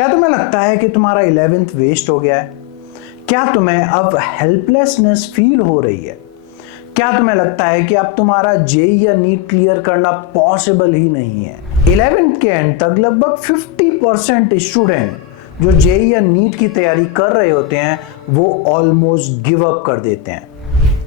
क्या तुम्हें लगता है कि तुम्हारा 11th वेस्ट हो गया है? क्या तुम्हें अब हेल्पलेसनेस फील हो रही है? क्या तुम्हें लगता है कि अब तुम्हारा जेई या नीट क्लियर करना पॉसिबल ही नहीं है? 11th के एंड तक लगभग 50% स्टूडेंट जो जेई या नीट की तैयारी कर रहे होते हैं वो ऑलमोस्ट गिव अप कर देते हैं।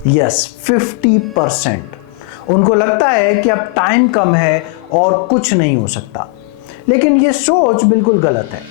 यस, 50%। उनको लगता है कि अब टाइम कम है और कुछ नहीं हो सकता। लेकिन ये सोच बिल्कुल गलत है।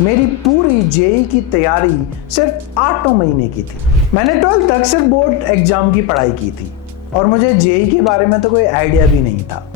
मेरी पूरी जेई की तैयारी सिर्फ 8 महीने की थी। मैंने 12th तक सिर्फ बोर्ड एग्जाम की पढ़ाई की थी और मुझे जेई के बारे में तो कोई आइडिया भी नहीं था।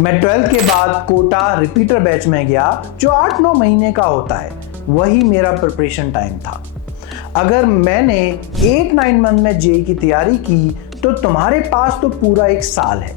मैं 12th के बाद कोटा रिपीटर बैच में गया जो 8-9 महीने का होता है, वही मेरा प्रिपरेशन टाइम था। अगर मैंने 8-9 मंथ में जेई की तैयारी की तो तुम्हारे पास तो पूरा 1 साल है।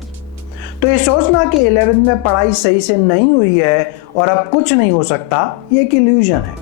तो ये सोचना कि 11th में पढ़ाई सही से नहीं हुई है और अब कुछ नहीं हो सकता, ये एक इल्यूजन है।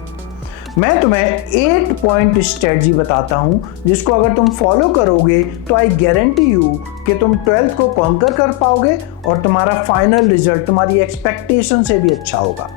मैं तुम्हें 8 पॉइंट स्ट्रेटजी बताता हूं जिसको अगर तुम फॉलो करोगे तो आई गारंटी यू कि तुम 12th को कॉन्कर कर पाओगे और तुम्हारा फाइनल रिजल्ट तुम्हारी एक्सपेक्टेशन से भी अच्छा होगा।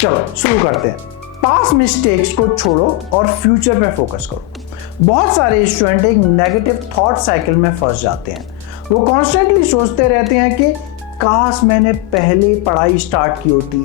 चलो शुरू करते हैं। पास्ट मिस्टेक्स को छोड़ो और फ्यूचर पे फोकस करो। बहुत सारे स्टूडेंट एक नेगेटिव थॉट साइकिल में फंस जाते हैं। वो कॉन्स्टेंटली सोचते रहते हैं कि काश मैंने पहले पढ़ाई स्टार्ट की होती,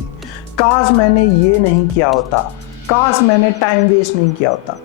काश मैंने ये नहीं किया होता, काश मैंने टाइम वेस्ट नहीं किया होता।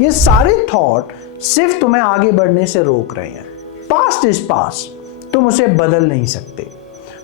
ये सारे थॉट सिर्फ तुम्हें आगे बढ़ने से रोक रहे हैं। पास्ट इज पास्ट, तुम उसे बदल नहीं सकते।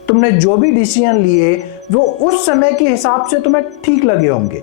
तुमने जो भी डिसीजन लिए वो उस समय के हिसाब से तुम्हें ठीक लगे होंगे।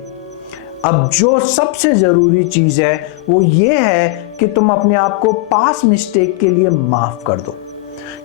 अब जो सबसे जरूरी चीज है वो ये है कि तुम अपने आप को पास्ट मिस्टेक के लिए माफ कर दो,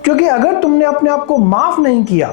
क्योंकि अगर तुमने अपने आप को माफ नहीं किया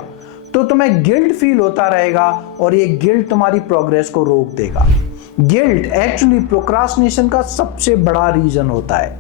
तो तुम्हें गिल्ट फील होता रहेगा और ये गिल्ट तुम्हारी प्रोग्रेस को रोक देगा। गिल्ट एक्चुअली प्रोक्रास्टिनेशन का सबसे बड़ा रीजन होता है।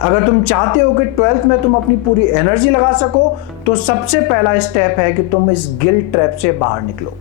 अगर तुम चाहते हो कि 12th में तुम अपनी पूरी एनर्जी लगा सको तो सबसे पहला स्टेप है कि तुम इस गिल्ट ट्रैप से बाहर निकलो।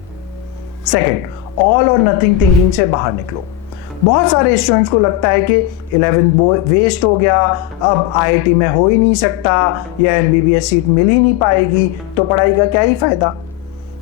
सेकंड, ऑल और नथिंग थिंकिंग से बाहर निकलो। बहुत सारे स्टूडेंट्स को लगता है कि 11th वेस्ट हो गया, अब आईआईटी में हो ही नहीं सकता या एमबीबीएस सीट मिल ही नहीं पाएगी, तो पढ़ाई का क्या ही फायदा।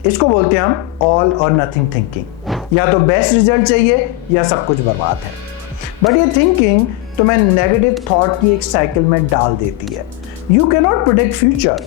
इसको बोलते हैं हम ऑल और नथिंग थिंकिंग। या तो बेस्ट रिजल्ट चाहिए या सब कुछ बर्बाद है। बट ये थिंकिंग तुम्हें नेगेटिव थॉट की एक साइकिल में डाल देती है। You can not predict future.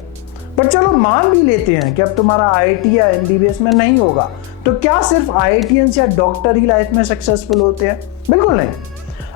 पर चलो मान भी लेते हैं कि अब तुम्हारा आईआईटी या एमबीबीएस में नहीं होगा, तो क्या सिर्फ आईआईटीएंस या डॉक्टर ही लाइफ में सक्सेसफुल होते हैं? बिल्कुल नहीं।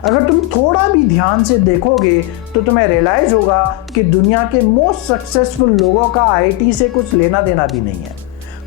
अगर तुम थोड़ा भी ध्यान से देखोगे तो तुम्हें रियलाइज होगा कि दुनिया के मोस्ट सक्सेसफुल लोगों का आईआईटी से कुछ लेना देना भी नहीं है।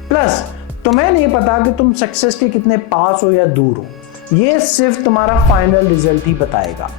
प्लस तुम्हें नहीं पता कि तुम सक्सेस के कितने पास हो या दूर हो, ये सिर्फ तुम्हारा फाइनल रिजल्ट ही बताएगा।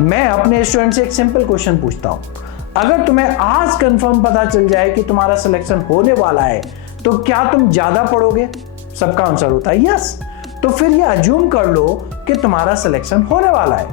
मैं अपने स्टूडेंट से एक सिंपल क्वेश्चन पूछता हूं, अगर तुम्हें आज कंफर्म पता चल जाए कि तुम्हारा सिलेक्शन होने वाला है तो क्या तुम ज्यादा पढ़ोगे? सबका आंसर होता है यस। तो फिर ये अज्यूम कर लो कि तुम्हारा सिलेक्शन होने वाला है।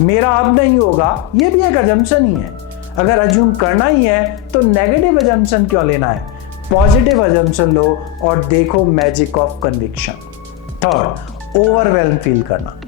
मेरा अब नहीं होगा, ये भी एक अजम्पशन ही है। अगर अज्यूम करना ही है तो नेगेटिव अजम्पशन क्यों लेना है? पॉजिटिव अजम्पशन लो और देखो magic of conviction. Third, overwhelm feel करना।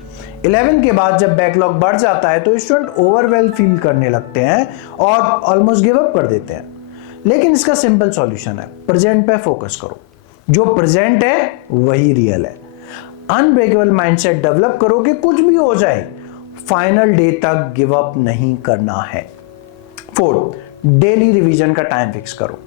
11 के बाद जब बैकलॉग बढ़ जाता है तो स्टूडेंट ओवरवेल्म फील करने लगते हैं और ऑलमोस्ट गिव अप कर देते हैं। लेकिन इसका सिंपल सॉल्यूशन है, प्रेजेंट पे फोकस करो। जो प्रेजेंट है वही रियल है। अनब्रेकेबल माइंडसेट डेवलप करो कि कुछ भी हो जाए, फाइनल डे तक गिव अप नहीं करना है। फोर्थ, डेली रिवीजन का टाइम फिक्स करो।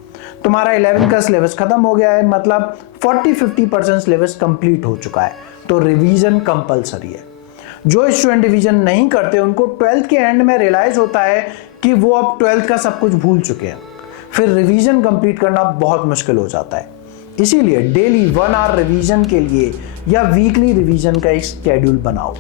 तुम्हारा 11 का सिलेबस खत्म हो गया है, मतलब 40-50% सिलेबस कंप्लीट हो चुका है, तो रिवीजन कंपलसरी है। जो स्टूडेंट रिवीजन नहीं करते उनको 12th के एंड में रियलाइज होता है कि वो अब 12th का सब कुछ भूल चुके हैं। फिर रिवीजन कंप्लीट करना बहुत मुश्किल हो जाता है। इसीलिए डेली 1 आवर रिवीजन के लिए या वीकली रिवीजन का एक शेड्यूल बनाओ।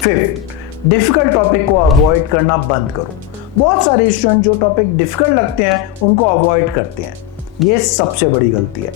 फिफ्थ, डिफिकल्ट टॉपिक को अवॉइड करना बंद करो। बहुत सारे स्टूडेंट जो टॉपिक डिफिकल्ट लगते हैं उनको अवॉइड करते हैं, ये सबसे बड़ी गलती है।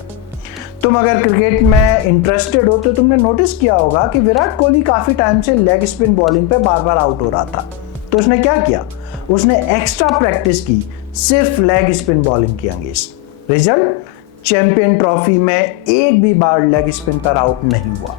तुम अगर क्रिकेट में इंटरेस्टेड हो तो तुमने नोटिस किया होगा कि विराट कोहली काफी टाइम से लेग स्पिन बॉलिंग पे बार बार आउट हो रहा था, तो उसने क्या किया? उसने एक्स्ट्रा प्रैक्टिस की सिर्फ लेग स्पिन बॉलिंग की अगेंस्ट। रिजल्ट, चैंपियन ट्रॉफी में एक भी बार लेग स्पिन पर आउट नहीं हुआ।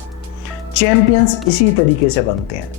चैंपियंस इसी तरीके से बनते हैं।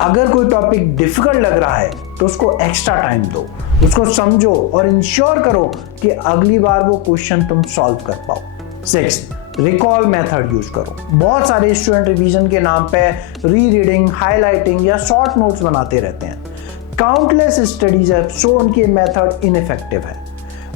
अगर कोई टॉपिक डिफिकल्ट लग रहा है तो उसको एक्स्ट्रा टाइम दो, उसको समझो और इंश्योर करो कि अगली बार वो क्वेश्चन तुम सॉल्व कर पाओ। सिक्स्थ, रिकॉल मेथड यूज करो। बहुत सारे स्टूडेंट रिवीजन के नाम पे री रीडिंग, हाईलाइटिंग या शॉर्ट नोट्स बनाते रहते हैं। काउंटलेस स्टडीज हैव शोन कि मेथड इनइफेक्टिव है।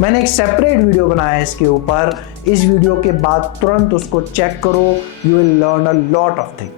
मैंने एक सेपरेट वीडियो बनाया है इसके ऊपर, इस वीडियो के बाद तुरंत उसको चेक करो, you will learn a lot of thing.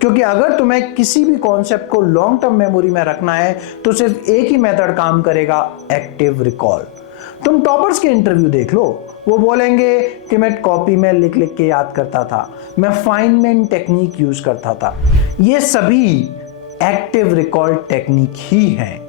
क्योंकि अगर तुम्हें किसी भी कॉन्सेप्ट को लॉन्ग टर्म मेमोरी में रखना है तो सिर्फ एक ही मेथड काम करेगा, एक्टिव रिकॉल। तुम टॉपर्स के इंटरव्यू देख लो, वो बोलेंगे कि मैं कॉपी में लिख लिख के याद करता था, मैं फाइनमेंट टेक्निक यूज करता था। ये सभी एक्टिव रिकॉल टेक्निक ही हैं।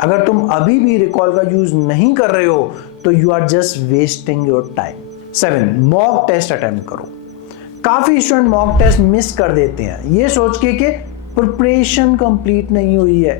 अगर तुम अभी भी रिकॉल का यूज नहीं कर रहे हो तो you are just wasting your time. 7, mock test attempt करो। काफी स्टूडेंट मॉक टेस्ट मिस कर देते हैं ये सोच के कि प्रिपरेशन कंप्लीट नहीं हुई है।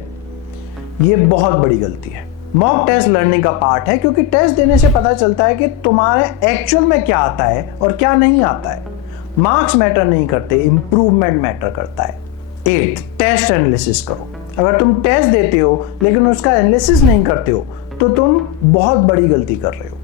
ये बहुत बड़ी गलती है। मॉक टेस्ट लर्निंग का पार्ट है, क्योंकि टेस्ट देने से पता चलता है कि तुम्हारे एक्चुअल में क्या आता है और क्या नहीं आता है। मार्क्स मैटर नहीं करते, इंप्रूवमेंट मैटर करता है। 8, टेस्ट एनालिसिस करो। अगर तुम टेस्ट देते हो लेकिन उसका एनालिसिस नहीं करते हो तो तुम बहुत बड़ी गलती कर रहे हो।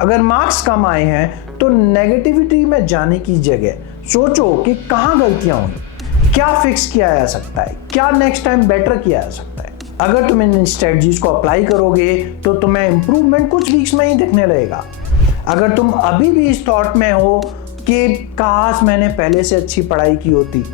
अगर मार्क्स कम आए हैं तो नेगेटिविटी में जाने की जगह सोचो कि कहाँ गलतियां हुई, क्या फिक्स किया जा सकता है, क्या नेक्स्ट टाइम बेटर किया जा सकता है। अगर तुम इन स्ट्रेटजीज को अप्लाई करोगे तो तुम्हें इंप्रूवमेंट कुछ वीक्स में ही दिखने लगेगा। अगर तुम अभी भी इस थॉट में हो कि काश मैंने पहले से अच्छी पढ़ाई की होती,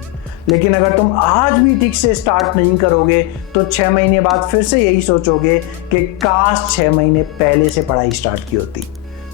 लेकिन अगर तुम आज भी ठीक से स्टार्ट नहीं करोगे तो 6 महीने बाद फिर से यही सोचोगे कि काश 6 महीने पहले से पढ़ाई स्टार्ट की होती।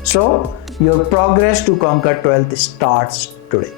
So, your progress to conquer 12th starts today.